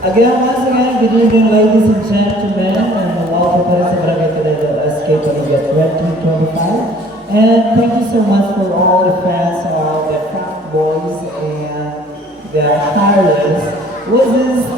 Again, once again, good evening, ladies and gentlemen, and welcome to the Barangay Escape Olivia 2025. And thank you so much for all the fans, all the fat boys, and the hirers.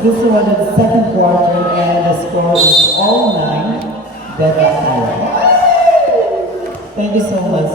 This was the second quarter, and the score is all 9. Thank you so much.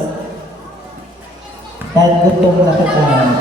Dahil gusto mo na kailangan,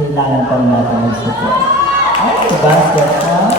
kailangan pa rin natin mag-support. Ay, the basket, huh?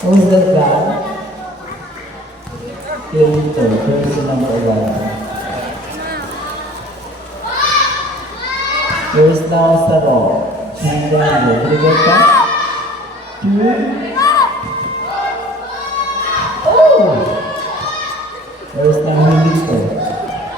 Who's that guy? Kirito, Kirito number 11. Here's now Saro. Chandango, did you get that? 2. Oh! There's now Hilito.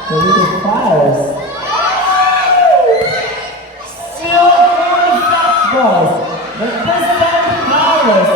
Hilito fires. Still going fast, boys. But this time, Flowers.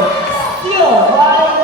Still, right?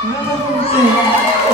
Number 15.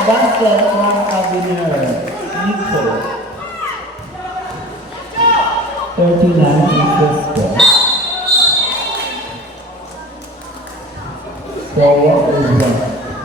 Basket from Abiner. Nico. 39 in Frisco. So what is that?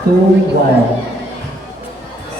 2-1.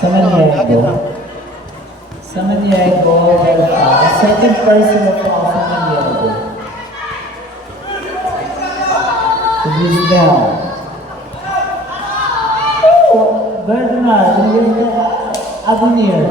Samaniego. Samaniego, very fast. Second person of all, Samaniego. He's down. Oh, Bernard, Avenir.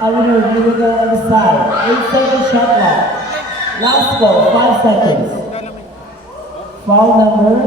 Avenir, you go on the side. 8-second shot clock. Last ball, 5 seconds. Foul number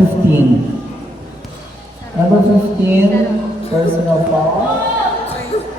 15. Number 15, personal foul.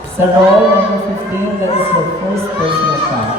Sarol, number 15, that is your first personal foul.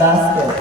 Basket.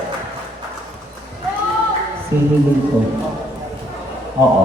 Sililito. Oo.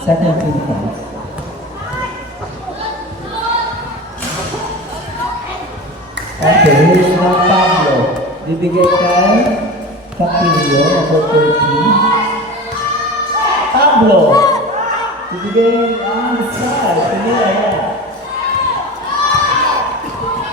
Second team counts. Okay, here's now Pablo. Bibigay kay Capillo, number 13. Pablo. Bibigay on the side. Bibigay.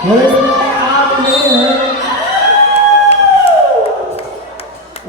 Here's now Abner.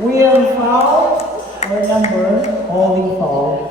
We have foul or number, holding foul.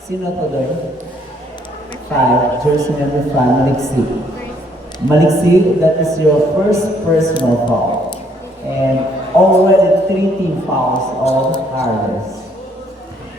Sino to doon? 5, jersey number 5, Maliksi. Maliksi, that is your first personal foul. And already 3 team fouls of Harris.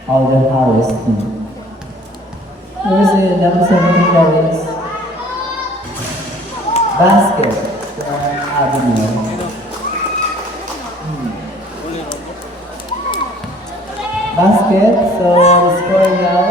All the Harris team. Here's the number 17, that is basket from Avenue. Basket, so the score now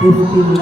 59.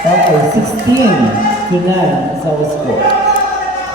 Okay, 16-9 is our score.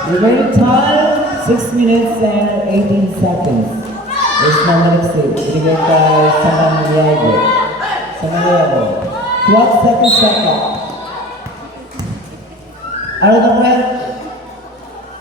Remaining time 6 minutes and 18 seconds. There's no Maliksi. Bigay kay Samaniego. 12 seconds shot clock. Out of the red.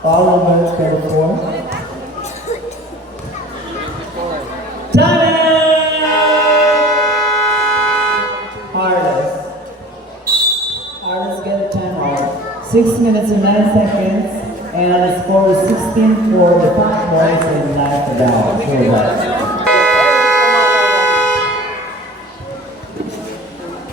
Foul number 34. Harris get a timeout. 6 minutes and 9 seconds, and the score is 16 for the Fat Boys and 9 for the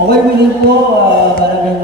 Okay, willing po, maraming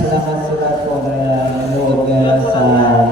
salamat po nanood sa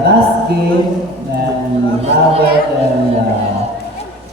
last game ng Howard and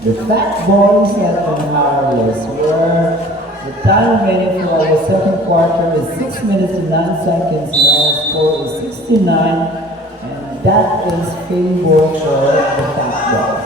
the Fat Boys at the Harris, where the time remaining for the second quarter is 6 minutes and 9 seconds, and our score is 69, and that is favor for the Fat Boys.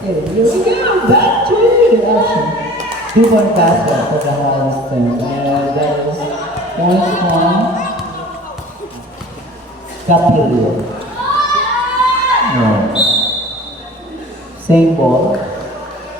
Okay, here we go, back to the action. 2-point basket for the Harris team, and that is points from Capillo. Same ball.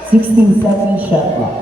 16 seconds shot clock.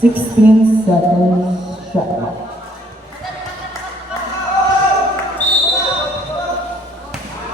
16 seconds shot clock.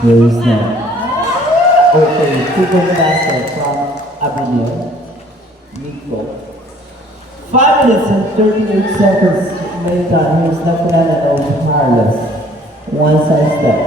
There is no. Okay, 2-point basket from Avenir. Nico. 5 minutes and 38 seconds. May time. Here's Nathaniel Harris. One side step.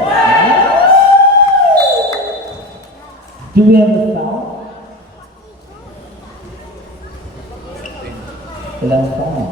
Do we have a foul? Walang foul.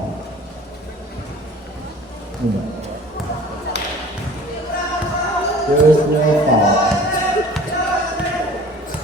There is no foul.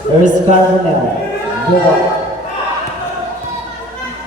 There is Carbonell. Go up.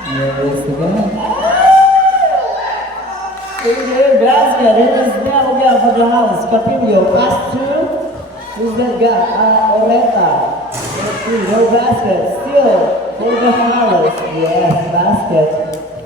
There is the gun. Basket. It is now again for the house. Capillo. Pass to. Who's that guy? Oreta. No basket. Still. For the house. Yes, basket.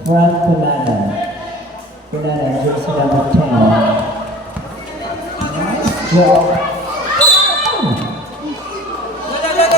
From Kunana. Kunana, jersey number 10. Nice job.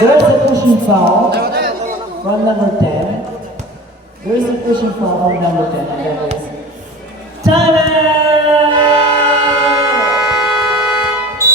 There's a pushing foul from number 10. There's a pushing foul from number 10. And that is time out!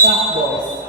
Backballs.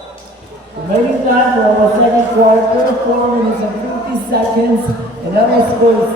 Remaining time for our second quarter, 4 minutes and 50 seconds. And our score is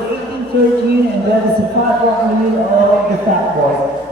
18-13, and that is a 5-point lead of the Fat Boys.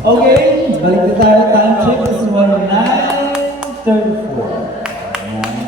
Okay, balik na tayo. Time check is 9:34.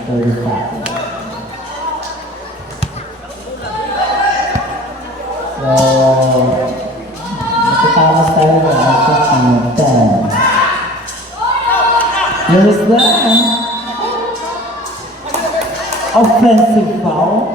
9:35. So, nakatawas tayo ng ating 10. Here is that. Offensive foul.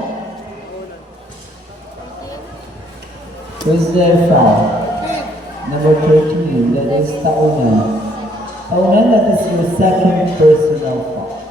Who's their foul? Number 13, that is Taunan. Taunan, that is your second personal foul.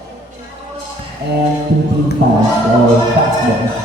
And 2 team fouls, or fastballs.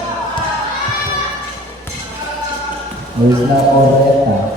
There is now Oreta.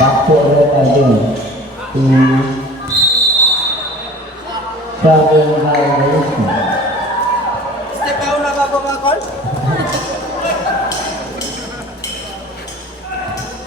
Back to Oreta again. To travel violation. Step down na bago mga call?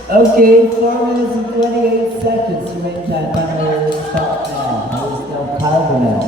Okay, 4 minutes and 28 seconds remaining time. Time will stop now. There is no Carbonell.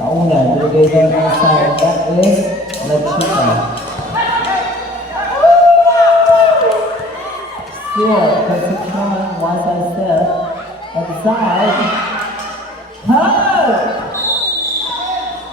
Taunan, binigay doon ang side. That is Lachita. Still, Concepcion, one side step. At the side. Oh!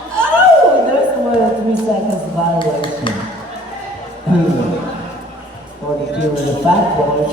Oh! There's more than 3 seconds violation. For the team of the Fat Boys.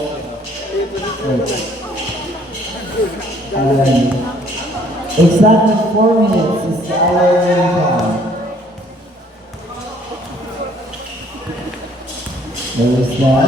Exactly 4 minutes is our winning time. There is that.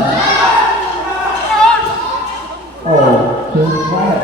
Oh, here's that.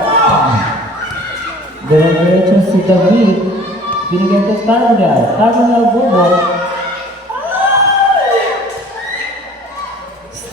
Diretso si David. Binigyan kay Carbonell. Carbonell bubol.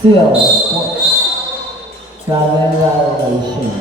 Still, travel violation.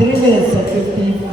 3 minutes and 35.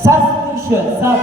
Substitution. Sub.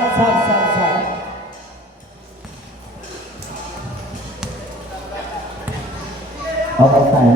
Okay, fine.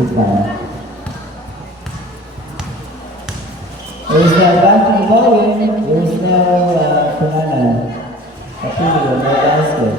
It's fine. There is now back to the ballgame. There is now Kunana. Capillo, no basket.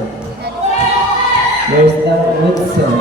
There is now Whitson.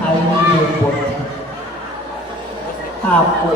I need your book. Apo.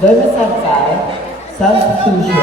Dahil masakay, substitution,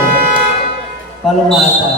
palumata.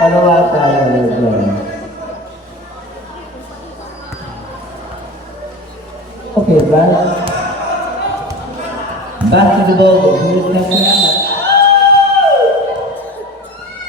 Palumata yun. Okay, back to the ball. Here's Nacional.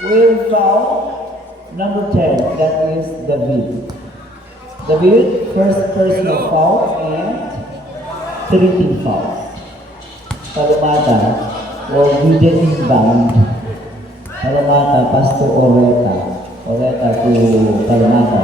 Will foul number 10, that is David. David, first personal foul and 3 team fouls. Palumata, well, we did inbound. Palumata, pass to Oreta. Oreta to Palumata.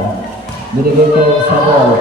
Binigay kayo sa ball.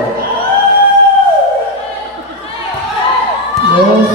There's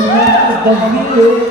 David.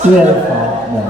12 foul. No.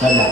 Wala.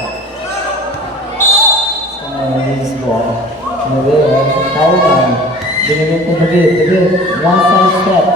So, release ball. Miguel, foul na. Binigyan ko Miguel. One side step.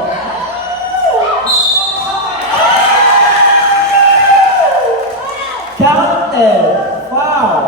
Counted. Foul.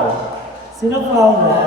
Sino foul na?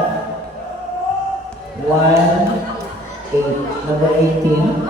number 18.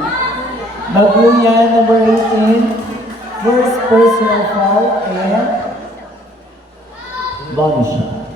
Magluya, number 18. First personal foul and bonus shot.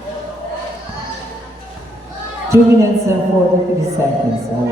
2 minutes and 43 seconds. Oh,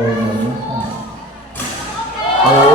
oh.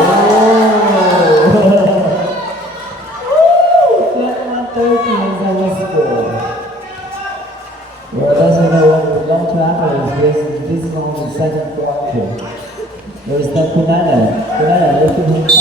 30 is our score. Well, that's another long travelers. This is on the second quarter. There's that Punana. Punana, look at him pass.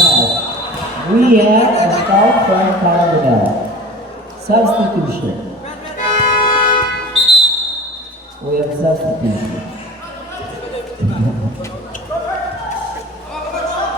We have a foul from Carbonell. Substitution. We have substitution.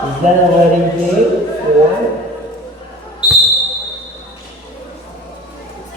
Is that a wedding game? Or?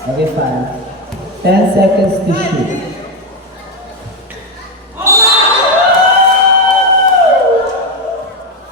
Okay, fine. 10 seconds to shoot.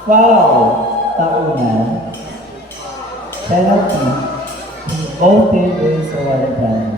Foul. Taunan. Penalty. Both teams is already done.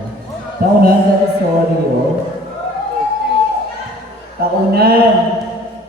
Taunan, that is already yours. Taunan.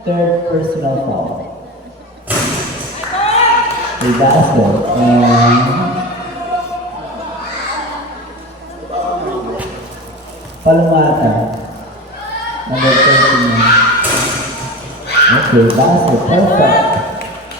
Third personal foul. A basket. And Palmata. Number 13. Okay, basket. Perfect.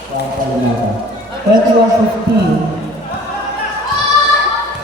From Palmata. 21-15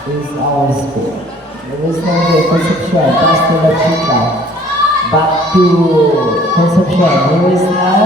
is our score. There is no way. Concepcion. Pass to La Chica. Back to Concepcion. Here is now.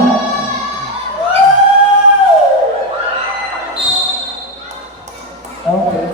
Okay.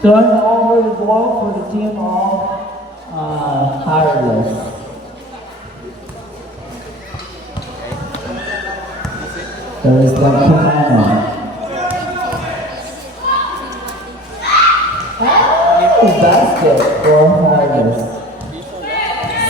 Turn over the ball for the team of Harless. There is the Punana. Basket for Harless.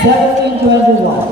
17-21.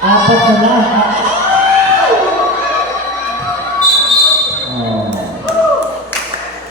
Apat na.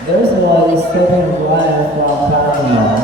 There's one is 7 Ryan from Panama.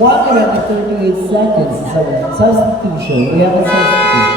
1 minute and 38 seconds. So, substitution. We have a substitution.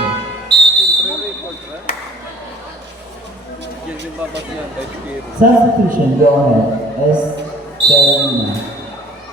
Substitution, go ahead. Estelina.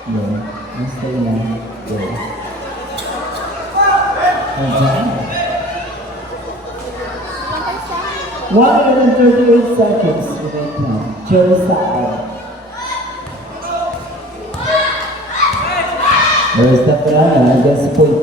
Yeah. Estelina. Yeah. Okay. 1 minute and 38 seconds. Cherry Side. There's the Banana against Poy.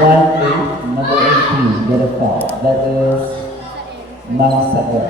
1-8, number 18, get a foul. That is Magsael.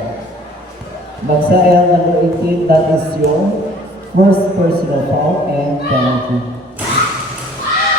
Magsael, number 18, that is your first personal foul and penalty.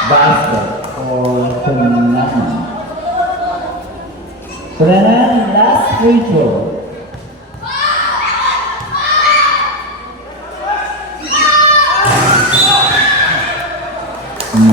Basket for Punana. Punana, last free throw.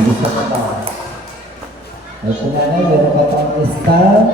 Isa pa ba? Ay Punana, meron ka pang isang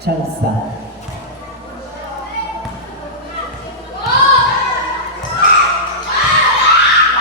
tsansa.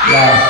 Last.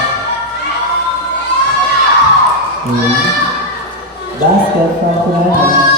Basket from Punana.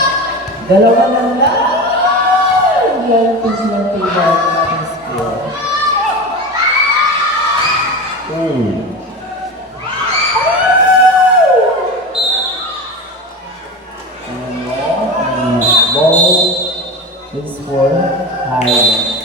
Dalawa ng lang! Yan ang ating score. Ball is for Harless.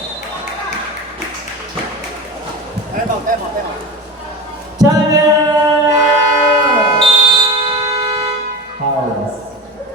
Harless.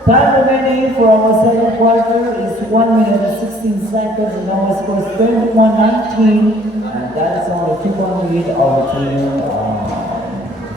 Time remaining for our second quarter is 1 minute and 16 seconds, and our score is 21-19, and that is only 2-1 lead of the team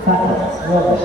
Falcons. Robert.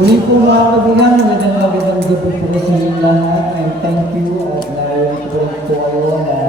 Muli po mga kaibigan, magandang gabi po sa inyo lahat and thank you at naroon po kayo na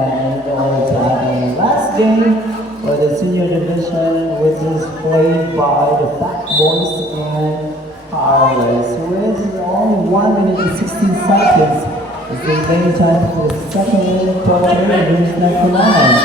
nanonood sa ating last game for the senior division which is played by the Fat Boys and Powerless with only 1 minute and 16 seconds. It's the remaining time for the second quarter against Nakulan.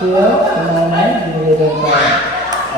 Still, binigyan pa.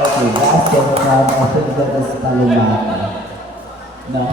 Okay, basket from, I think that is Kalimata. No?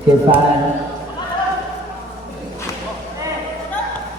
Okay, fine.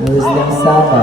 Where's Lamsaba?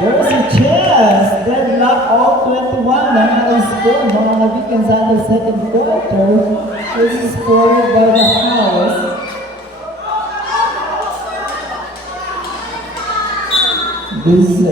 There's a chance. Deadlock all 21 na score mga kaibigan sa the second quarter. This is scored by the house. This is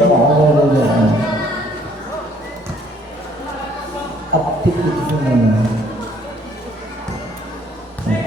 uptick is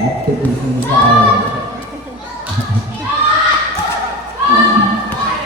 uptick is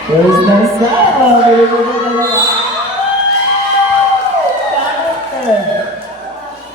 there is no sound.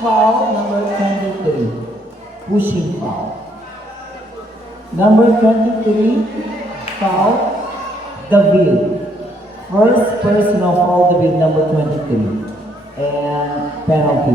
Foul number 23, pushing foul. Number 23, foul, David. First personal foul, David, number 23. And penalty.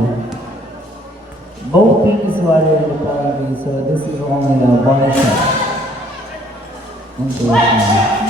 Both teams were in the penalty, so this is only a bonus shot.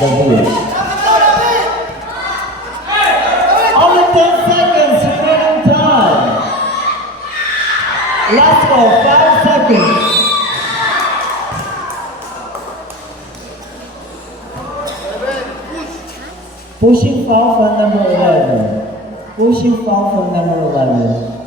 David. Only 10 seconds remaining time. Last ball, 5 seconds. Pushing foul for number 11. Pushing foul for number 11.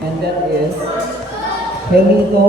And that is Pelito,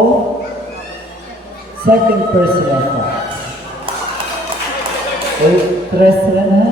second personal foul. 3 lang ha?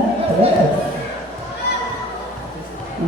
1.5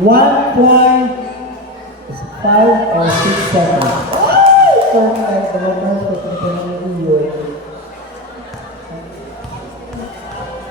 or 6 seconds. Perfect. Perfect.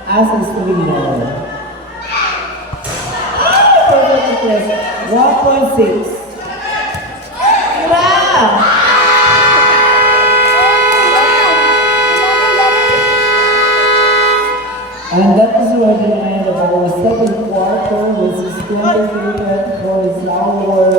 As is 3 now. Perfect. 1.6. Wow! And that is where the end of our second quarter was 23 for our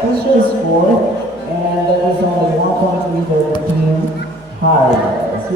official score.